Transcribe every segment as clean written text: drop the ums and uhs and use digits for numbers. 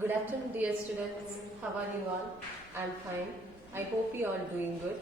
Good afternoon, dear students. How are you all? I'm fine. I hope you are doing good.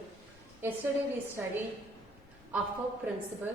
Yesterday we studied Affolk principle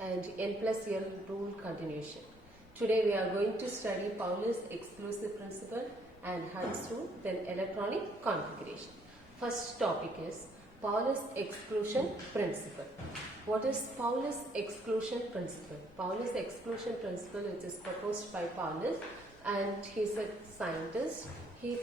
and N plus L rule continuation. Today we are going to study Pauli's exclusive principle and Hund's rule, then electronic configuration. First topic is Pauli's exclusion principle. What is Pauli's exclusion principle? Pauli's exclusion principle, which is proposed by Paulus, and he's a scientist. He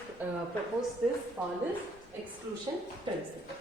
proposed this Pauli's exclusion principle.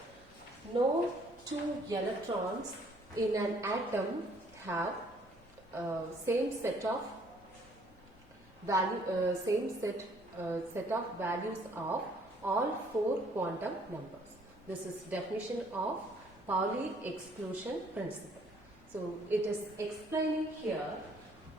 No two electrons in an atom have same set of value, set of values of all four quantum numbers. This is definition of Pauli exclusion principle. So it is explaining here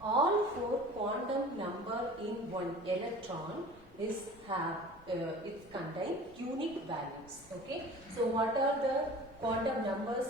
all four quantum number in one electron is have it contain unique values. Okay. So what are the quantum numbers?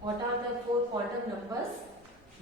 What are the four quantum numbers?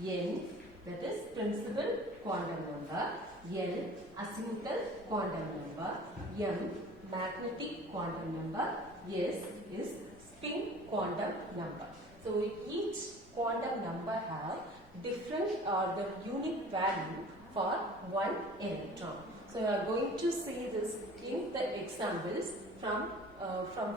N, that is principal quantum number. L, azimuthal quantum number. M, magnetic quantum number. S is spin quantum number. So each quantum number have different or the unique value for one electron. So we are going to see this in the examples from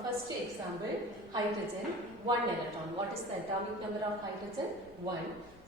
first example, hydrogen, 1 electron. What is the atomic number of hydrogen? 1.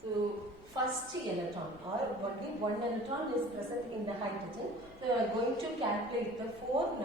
So first electron or only 1 electron is present in the hydrogen. So we are going to calculate the four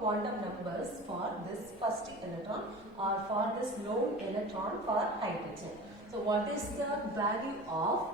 quantum numbers for this first electron or for this lone electron for hydrogen. So what is the value of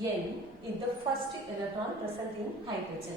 N in the first electron present in hydrogen?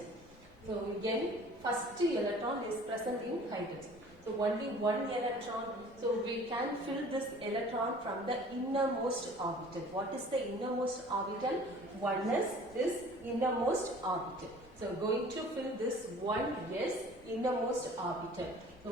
So N, first electron is present in hydrogen. So only 1 electron. So we can fill this electron from the innermost orbital. What is the innermost orbital? 1s is innermost orbital. So going to fill this 1s innermost orbital. So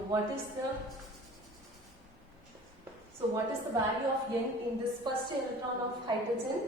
what is the value of N in this first electron of hydrogen?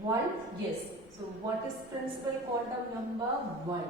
1, yes. So what is principal quantum number? 1.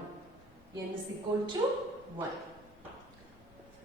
N is equal to 1.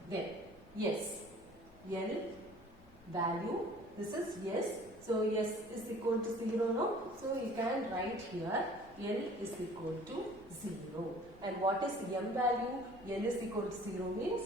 Then yes, L value, this is yes. So S is equal to 0 now. So you can write here L is equal to 0. And what is M value? L is equal to 0 means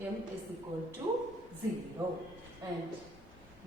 M is equal to 0. And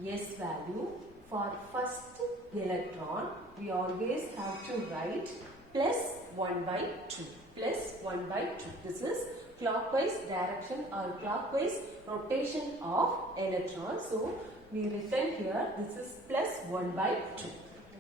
S value for first electron, we always have to write plus 1 by 2. Plus 1 by 2. This is clockwise direction or clockwise rotation of electron. So we written here this is plus 1 by 2.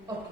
Okay.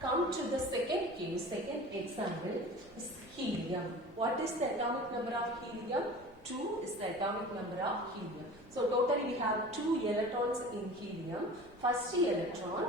Come to the second case, second example is helium. What is the atomic number of helium? 2 is the atomic number of helium. So totally we have 2 electrons in helium. First electron,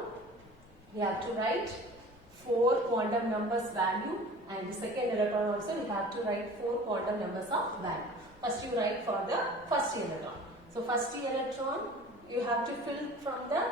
we have to write 4 quantum numbers value, and the second electron also we have to write 4 quantum numbers of value. First you write for the first electron. So first electron you have to fill from the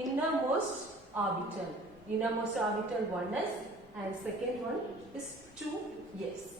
innermost orbital. Innermost orbital 1s and second one is 2s.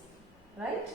Right?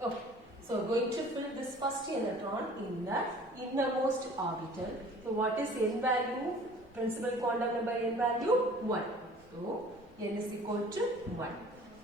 Okay. So going to fill this first electron in the innermost orbital. So what is N value? Principal quantum number N value? 1. So N is equal to 1.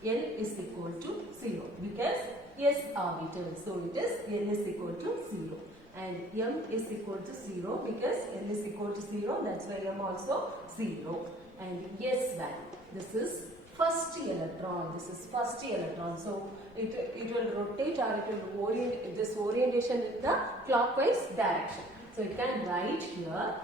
L is equal to 0 because S orbital. So it is N is equal to 0. And M is equal to 0 because N is equal to 0. That's why M also 0. And S value. This is first electron. This is first electron. So it will rotate or it will orient this orientation in the clockwise direction. So you can write here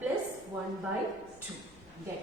plus 1 by 2. Then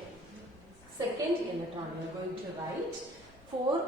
second electron we are going to write 4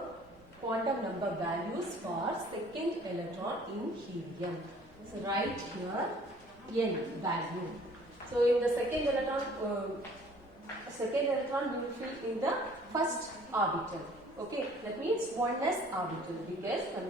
quantum number values for second electron in helium. So write here N value. So in the second electron we will fill in the first orbital. Okay, that means 1s orbital because the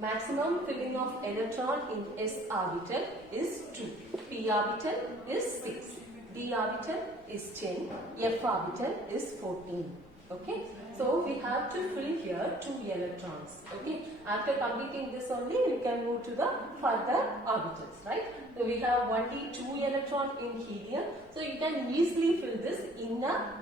maximum filling of electron in s orbital is 2. P orbital is 6. D orbital is 10, F orbital is 14. Okay, so we have to fill here 2 electrons. Okay, after completing this only we can move to the further orbitals, right? So we have only 2 electron in helium, so you can easily fill this inner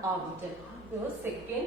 orbital. So second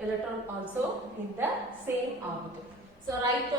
electron also in the same orbital. So write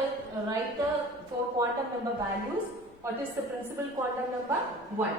the 4 quantum number values. What is the principal quantum number? 1.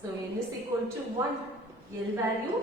So n is equal to 1. L value,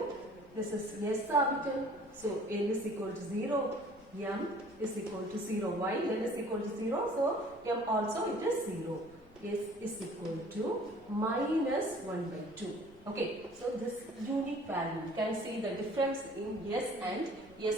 this is s orbital. So n is equal to 0. M is equal to 0. Why n is equal to 0? So m also it is 0. S is equal to minus 1 by 2. Okay, so this unique value, you can see the difference in S and S.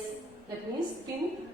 That means spin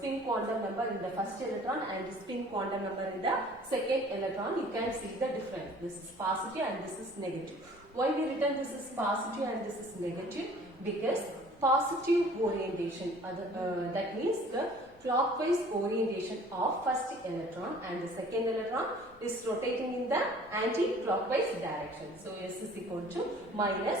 quantum number in the first electron and spin quantum number in the second electron. You can see the difference. This is positive and this is negative. Why we written this is positive and this is negative? Because positive orientation, that means the clockwise orientation of first electron and the second electron is rotating in the anti-clockwise direction. So S is equal to minus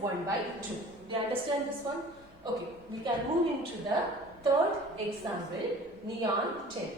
1 by 2. Do you understand this one? Okay, we can move into the third example, neon 10.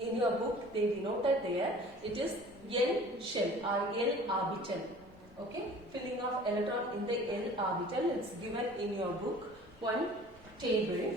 In your book, they denoted there, it is L shell or L orbital. Okay, filling of electron in the L orbital, it's given in your book, one table.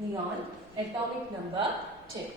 Neon, atomic number 10.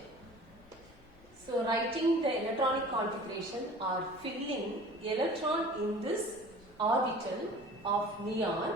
So writing the electronic configuration or filling electron in this orbital of neon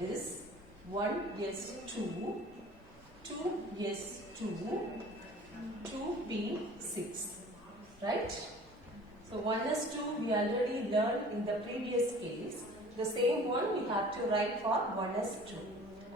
is 1s2, 2s2, 2p6, right? So 1s2 we already learned in the previous case. The same one we have to write for 1s2,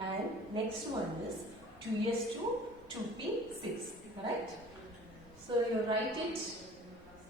and next one is 2s2, 2p6, correct? So you write it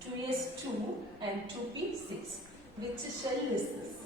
2s2 and 2p6. Which shell is this?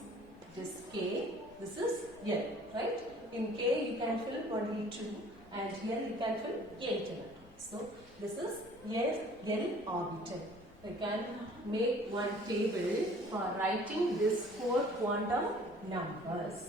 It is K, this is L, right? In K you can fill only 2 and here you can fill 8 electrons. So this is L orbital. We can make one table for writing these 4 quantum numbers.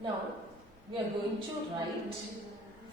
Now, we are going to write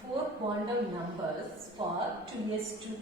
4 quantum numbers for 2s2,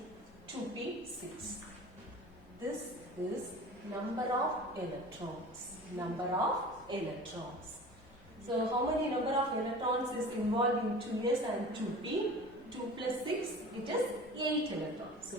2p6. This is number of electrons. Number of electrons. So, how many number of electrons is involved in 2s and 2p? 2 plus 6, it is 8 electrons. So,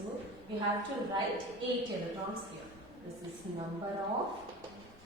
you have to write 8 electrons here. This is number of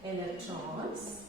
electrons.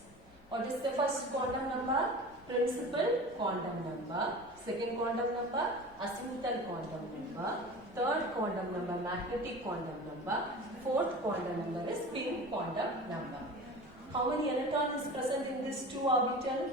What is the first quantum number? Principal quantum number. Second quantum number, azimuthal quantum number. Third quantum number, magnetic quantum number. Fourth quantum number is spin quantum number. How many electrons is present in this 2 orbital?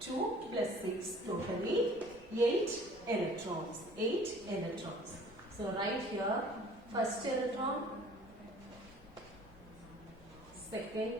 2 plus 6, totally 8 electrons. 8 electrons. So write here first electron, second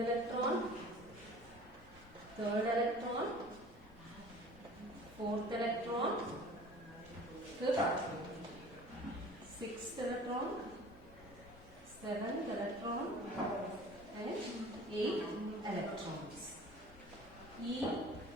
electron, third electron, fourth electron, fifth, sixth electron, seventh electron, and eighth electrons. E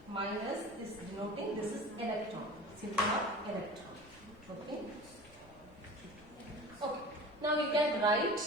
minus is denoting this is electron, symbol of electron. Okay. Okay. Now you can write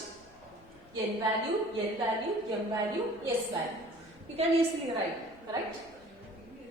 N value, L value, M value, S value. You can easily write, correct?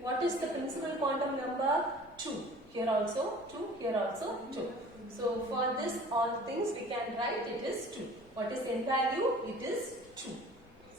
What is the principal quantum number? 2. Here also 2, here also 2. So for this all things we can write it is 2. What is N value? It is 2.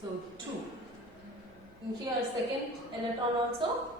So 2. And here second electron also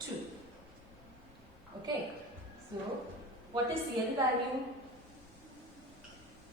2. Okay. So what is L value?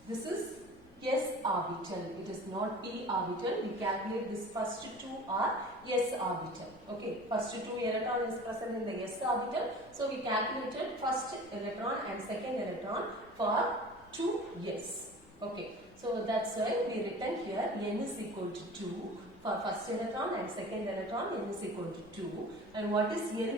This is s orbital. It is not p orbital. We calculate this first two are s orbital. Okay, first two electron is present in the s orbital. So we calculated first electron and second electron for 2s. Okay, so that's why we written here n is equal to 2 for first electron and second electron, n is equal to 2. And what is n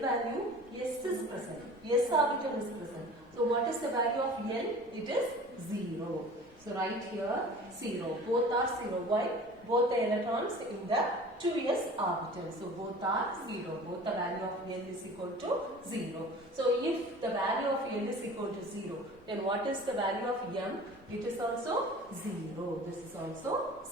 value? S is present. S orbital is present. So what is the value of n? It is 0. So write here 0. Both are 0. Why? Both the electrons in the 2s orbital. So both are 0. Both the value of n is equal to 0. So if the value of n is equal to 0, then what is the value of m? It is also 0. This is also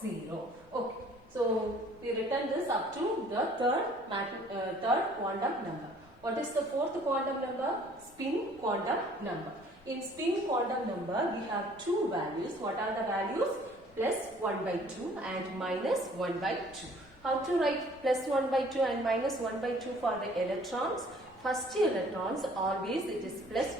0. Okay. So we written this up to the third quantum number. What is the fourth quantum number? Spin quantum number. In spin quantum number, we have two values. What are the values? Plus 1 by 2 and minus 1 by 2. How to write plus 1 by 2 and minus 1 by 2 for the electrons? First electrons always it is plus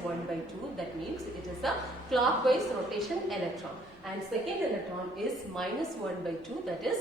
1 by 2. That means it is a clockwise rotation electron. And second electron is minus 1 by 2. That is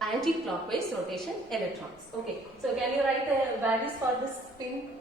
anti-clockwise rotation electrons. Okay, so can you write the values for the spin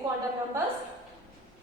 quantum numbers?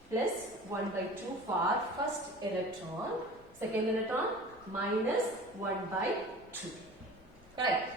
Plus 1 by 2 for first electron, second electron minus 1 by 2. Correct?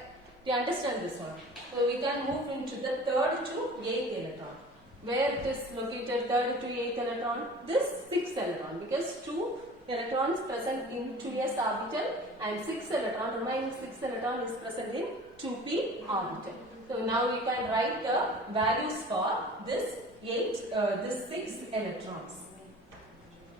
Do you understand this one? So we can move into the third to 8th electron. Where it is located, third to 8th electron? This 6th electron, because 2 electrons present in 2s orbital and 6 electron, remaining 6 electron is present in 2p orbital. So now you can write the values for this 6 electrons.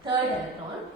Third electron.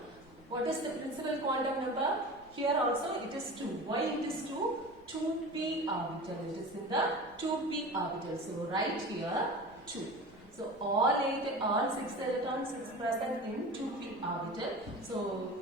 What is the principal quantum number? Here also it is 2. Why it is 2? 2p orbital. It is in the 2p orbital. So write here 2. So all 6 electrons is present in 2p orbital. So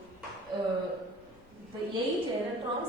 the 8 electrons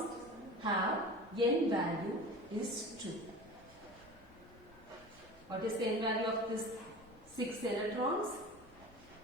have n value is 2. What is the n value of this 6 electrons?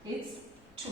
It's 2.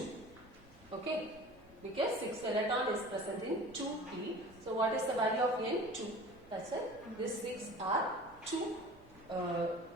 Okay, because 6 electron is present in 2p. So what is the value of n? 2. That's it. These 6 are 2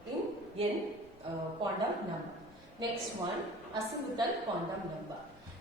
in n quantum number. Next one, azimuthal quantum number.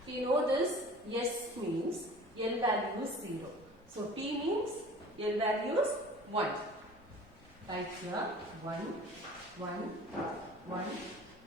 You know this, S means L value is 0. So P means L value is 1. Right here, 1, 1, 1,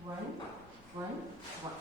1, 1, 1.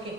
Okay.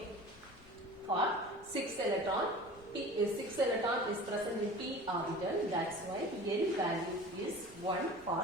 For 6 electron, 6 electron is present in p orbital. That's why L value is 1 for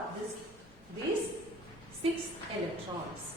these 6 electrons.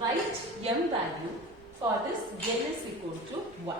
Write m value for this L is equal to 1.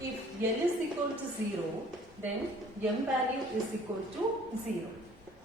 If L is equal to 0, then m value is equal to 0.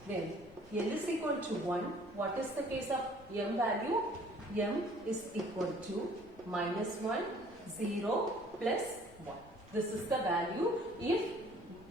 Then L is equal to 1. What is the case of m value? M is equal to minus 1, 0, plus 1. This is the value.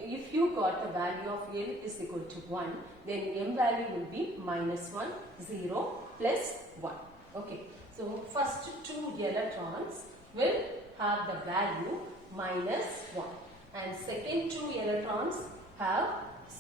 If you got the value of L is equal to 1, then m value will be minus 1, 0, plus 1. Okay. So first 2 electrons will have the value minus 1. And second 2 electrons have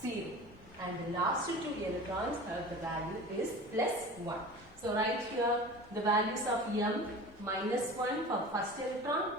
0. And the last 2 electrons have the value is plus 1. So write here the values of m minus 1 for first electron,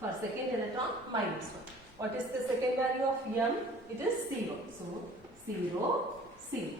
for second electron minus 1. What is the second value of m? It is 0. So 0, 0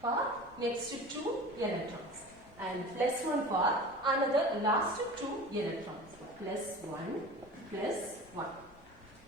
for next 2 electrons. And plus 1 for another last 2 electrons. Plus 1, plus 1.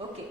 Okay.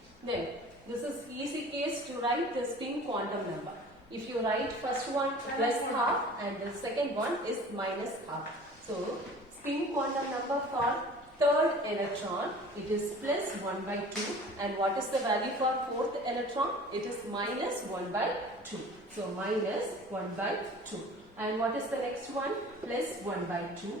Then this is easy case to write the spin quantum number. If you write first one plus half and the second one is minus half. So spin quantum number for third electron, it is plus 1 by 2. And what is the value for fourth electron? It is minus 1 by 2. So minus 1 by 2. And what is the next one? Plus 1 by 2.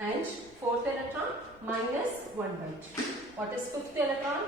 And fourth electron minus 1 by 2. What is fifth electron?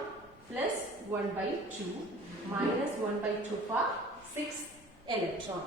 Plus 1 by 2 minus 1 by 2 for sixth electron.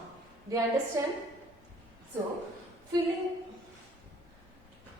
Do you understand? So filling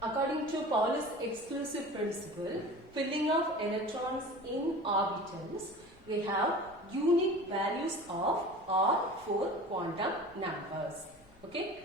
according to Pauli's exclusive principle, filling of electrons in orbitals, they have unique values of or for quantum numbers. Okay.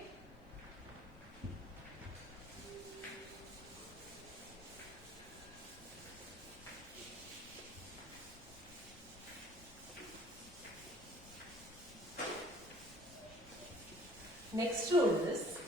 Next rule is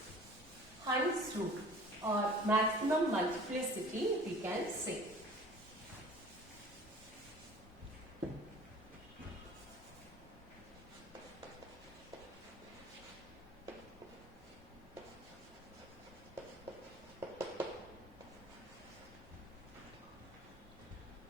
Hund's rule or maximum multiplicity, we can say.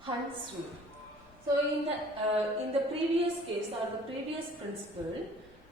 Hund's rule. So in the previous case or the previous principle,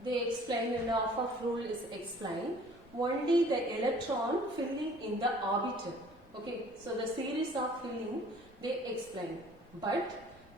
they explained, and the Hoff rule is explained, only the electron filling in the orbital. Okay, so the series of filling they explained, but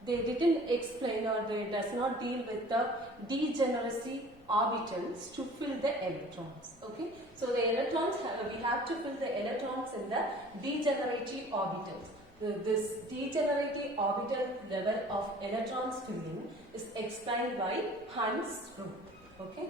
they didn't explain or they does not deal with the degeneracy orbitals to fill the electrons. Okay, so the electrons we have to fill the electrons in the degenerative orbitals. This degenerative orbital level of electrons filling is explained by Hund's rule. Okay.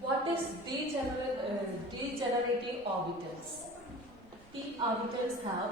What is degenerative orbitals? P orbitals have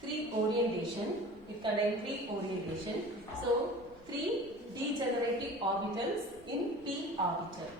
3 orientation. It contains 3 orientation. So 3 degenerative orbitals in P orbital.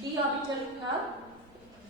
D orbital have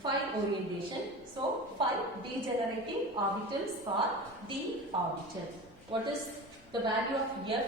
5 orientation. So 5 degenerating orbitals for D orbital. What is the value of F?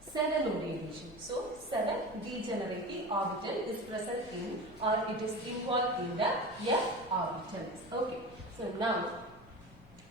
7 orientation. So 7 degenerating orbital is present in or it is involved in the F orbitals. Okay. So now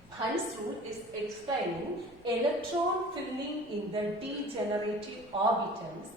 Hund's rule is explaining electron filling in the degenerative orbitals.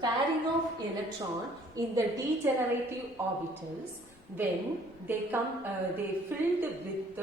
Pairing of electron in the degenerative orbitals when they come they filled with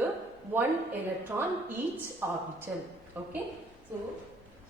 1 electron each orbital. Okay, so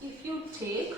if you take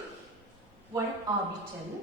1 orbital,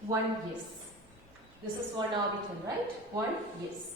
1 yes, this is 1 orbital, right? 1 yes.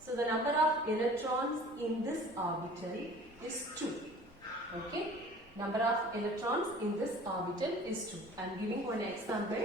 So the number of electrons in this orbital is 2. Okay. Number of electrons in this orbital is 2. I am giving one example.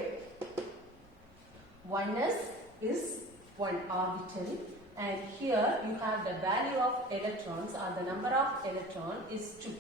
1s is 1 orbital and here you have the value of electrons or the number of electron is 2.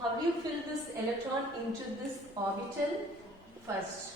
How do you fill this electron into this orbital? First,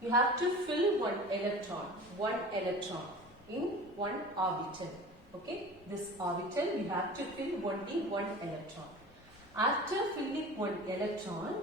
you have to fill 1 electron in 1 orbital. Okay, this orbital you have to fill only 1 electron. After filling 1 electron,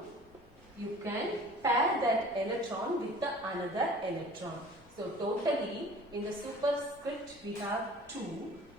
you can pair that electron with the another electron. So totally in the superscript we have 2.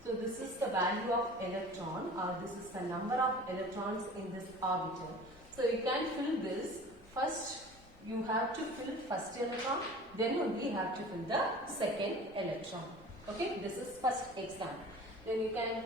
So this is the value of electron or this is the number of electrons in this orbital. So you can fill this. First you have to fill first electron, then only you have to fill the second electron. Okay, this is first example. Then you can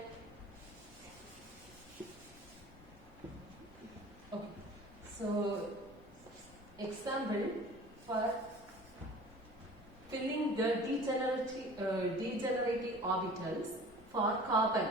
so example for filling the degenerating orbitals for carbon.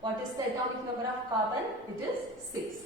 What is the atomic number of carbon? It is 6.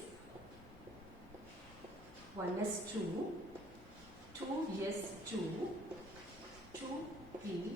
1s2, 2s2, 2p.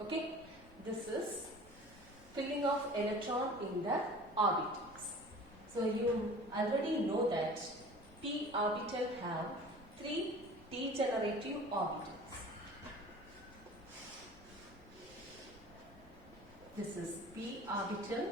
Okay, this is filling of electron in the orbitals. So you already know that p orbital have 3 degenerative orbitals. This is p orbital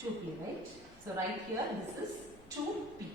2p, right? So right here this is 2p.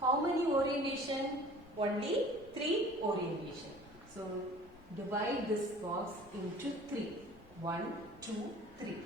How many orientation? Only 3 orientation. So divide this box into 3. 1, 2, 3.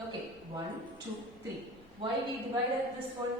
Okay, 1, 2, 3. Why we divided this one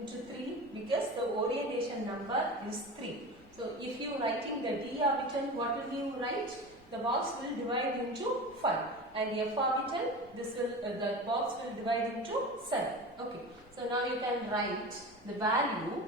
into 3? Because the orientation number is 3. So if you writing the d orbital, what will you write? The box will divide into 5. and f orbital, the box will divide into 7. Okay, so now you can write the value,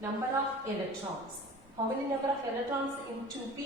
number of electrons. How many number of electrons in 2p?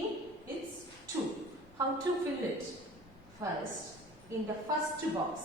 It's 2. How to fill it? First, in the first box.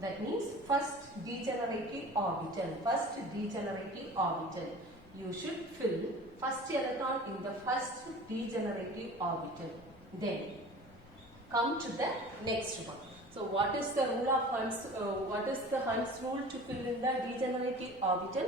That means first degenerative orbital. You should fill first electron in the first degenerative orbital. Then come to the next one. So what is the rule of Hund's? What is the Hund's rule to fill in the degenerative orbital?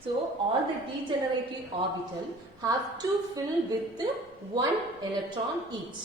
So all the degenerative orbital have to fill with 1 electron each.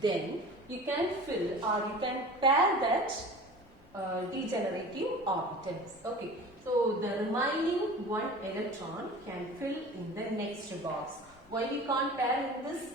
Then you can fill or you can pair that degenerative orbitals. Okay. So the remaining 1 electron can fill in the next box. Why we can't pair in this?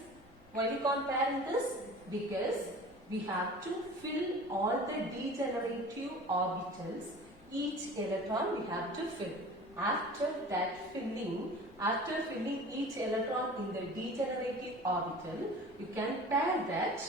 Because we have to fill all the degenerative orbitals. Each electron we have to fill. After filling each electron in the degenerative orbital, you can pair that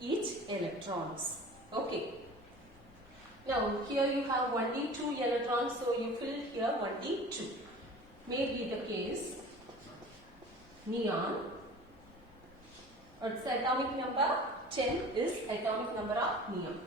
each electrons. Okay. Now here you have only 2 electrons, so you fill here only 2. May be the case. Neon. What's the atomic number? 10 is atomic number of neon.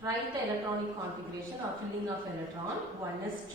Write the electronic configuration or filling of electron. 1s2,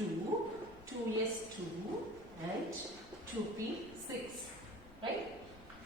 2s2 and 2p6. Right?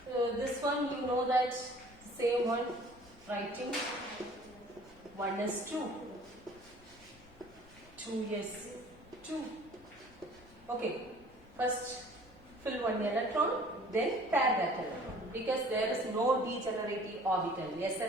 So this one you know that same one, writing 1s2, 2s2. Okay. First fill 1 electron, then pair that electron. Because there is no degenerative orbital. S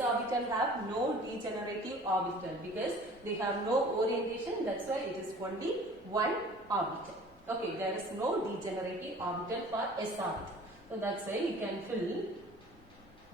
orbital have no degenerative orbital because they have no orientation. That's why it is only 1 orbital. Okay, there is no degenerative orbital for S orbital. So that's why you can fill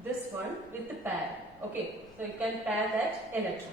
this one with the pair. Okay, so you can pair that electron.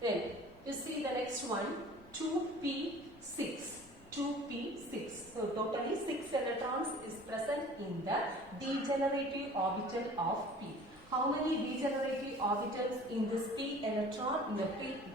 Then you see the next one, 2p6. 2p6. So totally 6 electrons is present in the degenerative orbital of p. How many degenerative orbitals in this p electron? In the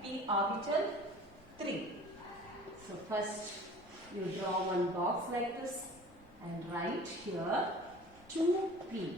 p orbital? 3. So first you draw one box like this and write here 2p.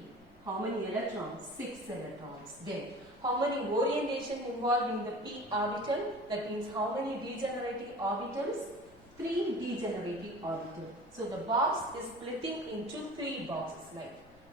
How many electrons? 6 electrons. Then how many orientation involved in the p orbital? That means how many degenerative orbitals? 3 degenerative orbitals. So the box is splitting into 3 boxes,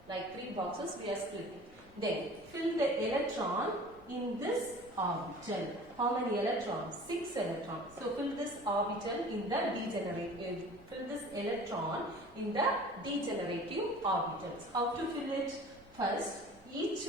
like 3 boxes we are splitting. Then fill the electron in this orbital. How many electrons? 6 electrons. So fill this orbital in the degenerative. Fill this electron in the degenerative orbitals. How to fill it? First, we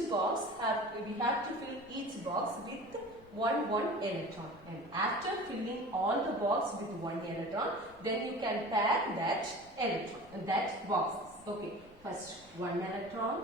have to fill each box with 1 electron, and after filling all the box with 1 electron, then you can pair that electron and that boxes. Okay, first 1 electron,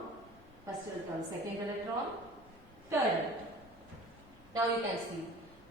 second electron, third electron. Now you can see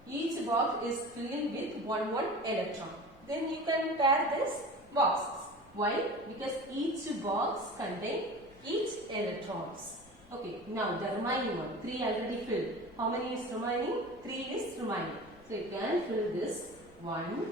each box is filled with 1 electron. Then you can pair this boxes. Why? Because each box contains each electrons. Okay, now the remaining one, 3 already filled. How many is remaining? 3 is remaining. So you can fill this 1,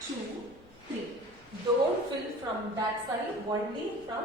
2, 3. Don't fill from that side, only from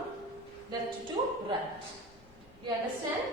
left to right. You understand?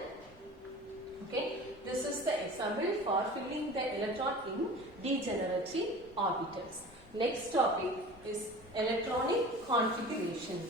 Okay, this is the example for filling the electron in degenerative orbitals. Next topic is electronic configuration.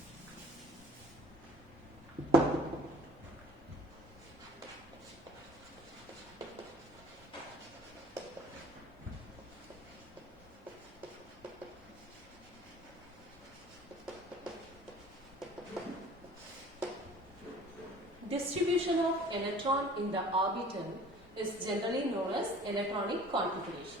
Distribution of electron in the orbital is generally known as electronic configuration.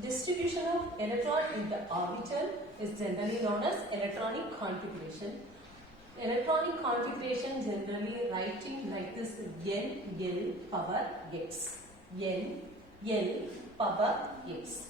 Distribution of electron in the orbital is generally known as electronic configuration. Electronic configuration generally writing like this: n l power x, n l power x.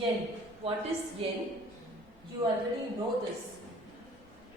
N. What is N? You already know this.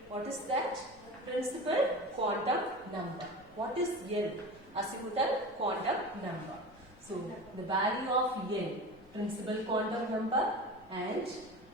What is that? Principal quantum number. What is N? Azimuthal quantum number. So the value of N, principal quantum number and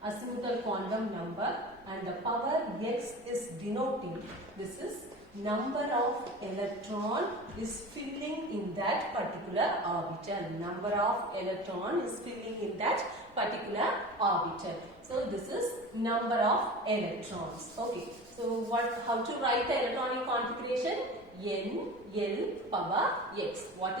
azimuthal quantum number, and the power x is denoting, this is number of electron is filling in that particular orbital. Number of electron is filling in that particular orbital. So this is number of electrons. Okay. So how to write the electronic configuration? N, L, power x. What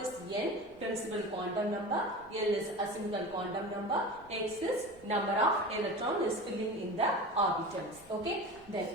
is N? Principal quantum number. L is azimuthal quantum number. X is number of electron is filling in the orbitals. Okay. Then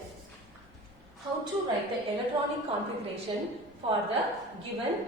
how to write the electronic configuration for the given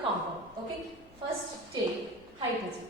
compound? Okay. First take hydrogen.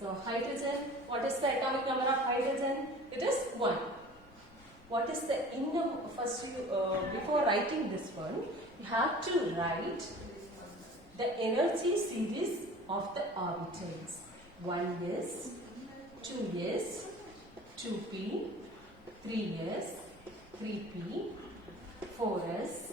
So hydrogen. What is the atomic number of hydrogen? It is 1. What is the first before writing this one, you have to write the energy series of the orbitals. 1s, 2s, 2p, 3s, 3p, 4s,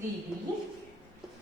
3d,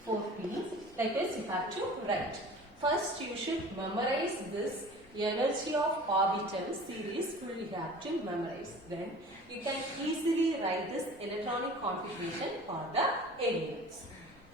4p. Like this you have to write. First you should memorize this energy of orbital series fully. You have to memorize. Then you can easily write this electronic configuration for the elements.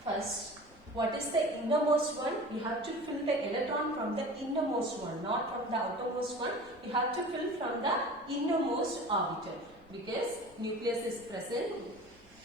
First, what is the innermost one? You have to fill the electron from the innermost one, not from the outermost one. You have to fill from the innermost orbital because nucleus is present,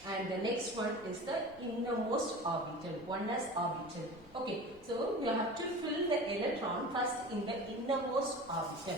and the next one is the innermost orbital, 1s orbital. Okay, so you have to fill the electron first in the innermost orbital.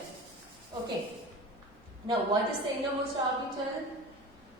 Okay. Now, what is the innermost orbital?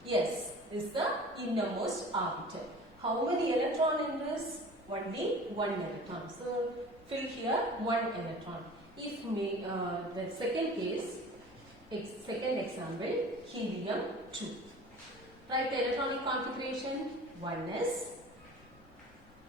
Yes, is the innermost orbital. How many electron in this? Only 1 electron. So, fill here 1 electron. If the second case, second example, helium 2. Write the electronic configuration. 1s.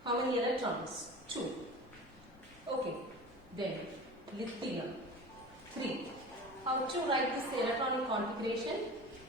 How many electrons? 2. Okay. Then, lithium 3. How to write this electronic configuration?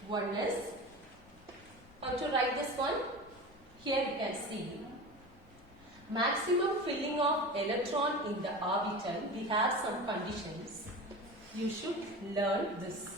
1s. How to write this one? Here you can see. Maximum filling of electron in the orbital. We have some conditions. You should learn this.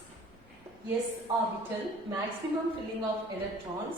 S orbital, maximum filling of electrons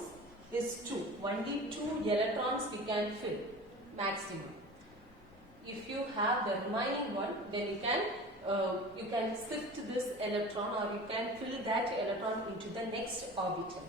is 2. Only 2 electrons we can fill. Maximum. If you have the remaining one, then you can shift this electron, or you can fill that electron into the next orbital.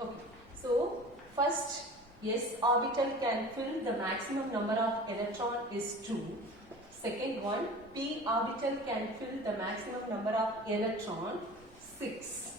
Okay. So first, S orbital can fill the maximum number of electron is 2. Second one, P orbital can fill the maximum number of electron 6.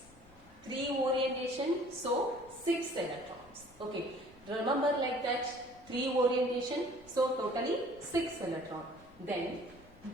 3 orientation, so 6 electrons. Okay. Remember like that, 3 orientation, so totally 6 electron. Then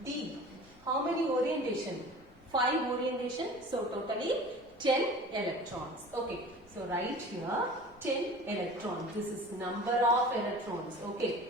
D. How many orientation? 5 orientation, so totally 10 electrons. Okay, so write here 10 electrons. This is number of electrons. Okay.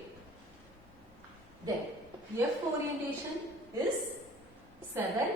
Then F orientation is 7.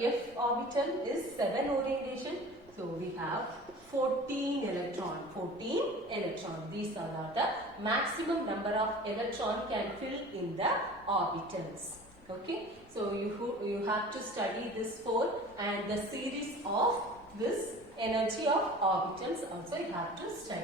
F orbital is 7 orientation. So we have 14 electron. 14 electron. These are the maximum number of electron can fill in the orbitals. Okay. So you have to study this 4 and the series of this energy of orbitals also you have to study.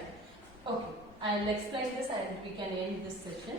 Okay, I will explain this and we can end this session.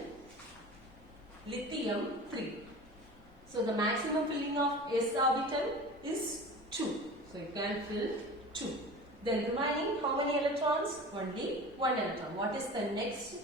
Lithium 3. So the maximum filling of S orbital is 2. So you can fill 2. Then remaining how many electrons? Only 1 electron. What is the next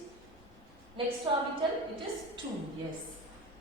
orbital? It is 2s.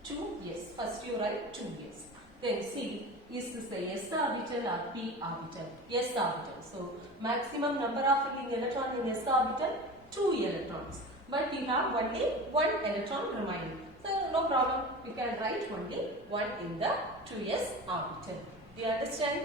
2s. First you write 2s. Then C. Is this the S orbital or P orbital? S orbital. So maximum number of filling electron in S orbital 2 electrons. But you have only 1 electron remaining. So no problem. You can write only 1 in the 2s orbital. Do you understand?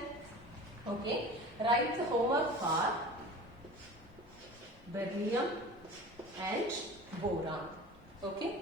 Okay. Write the homework for beryllium and boron. Okay.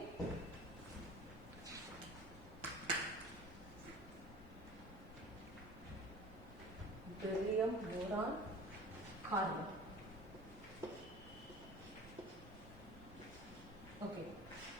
Okay.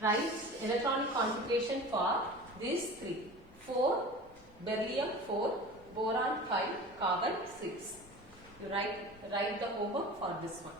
Write electronic configuration for these three. 4, beryllium 4, boron 5, carbon 6. You write the homework for this one.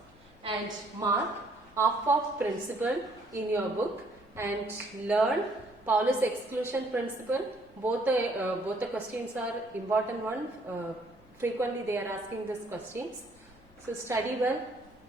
And mark Off-off principle in your book and learn Paulus exclusion principle. Both the questions are important one. Frequently they are asking these questions. So study well.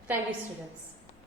Thank you, students.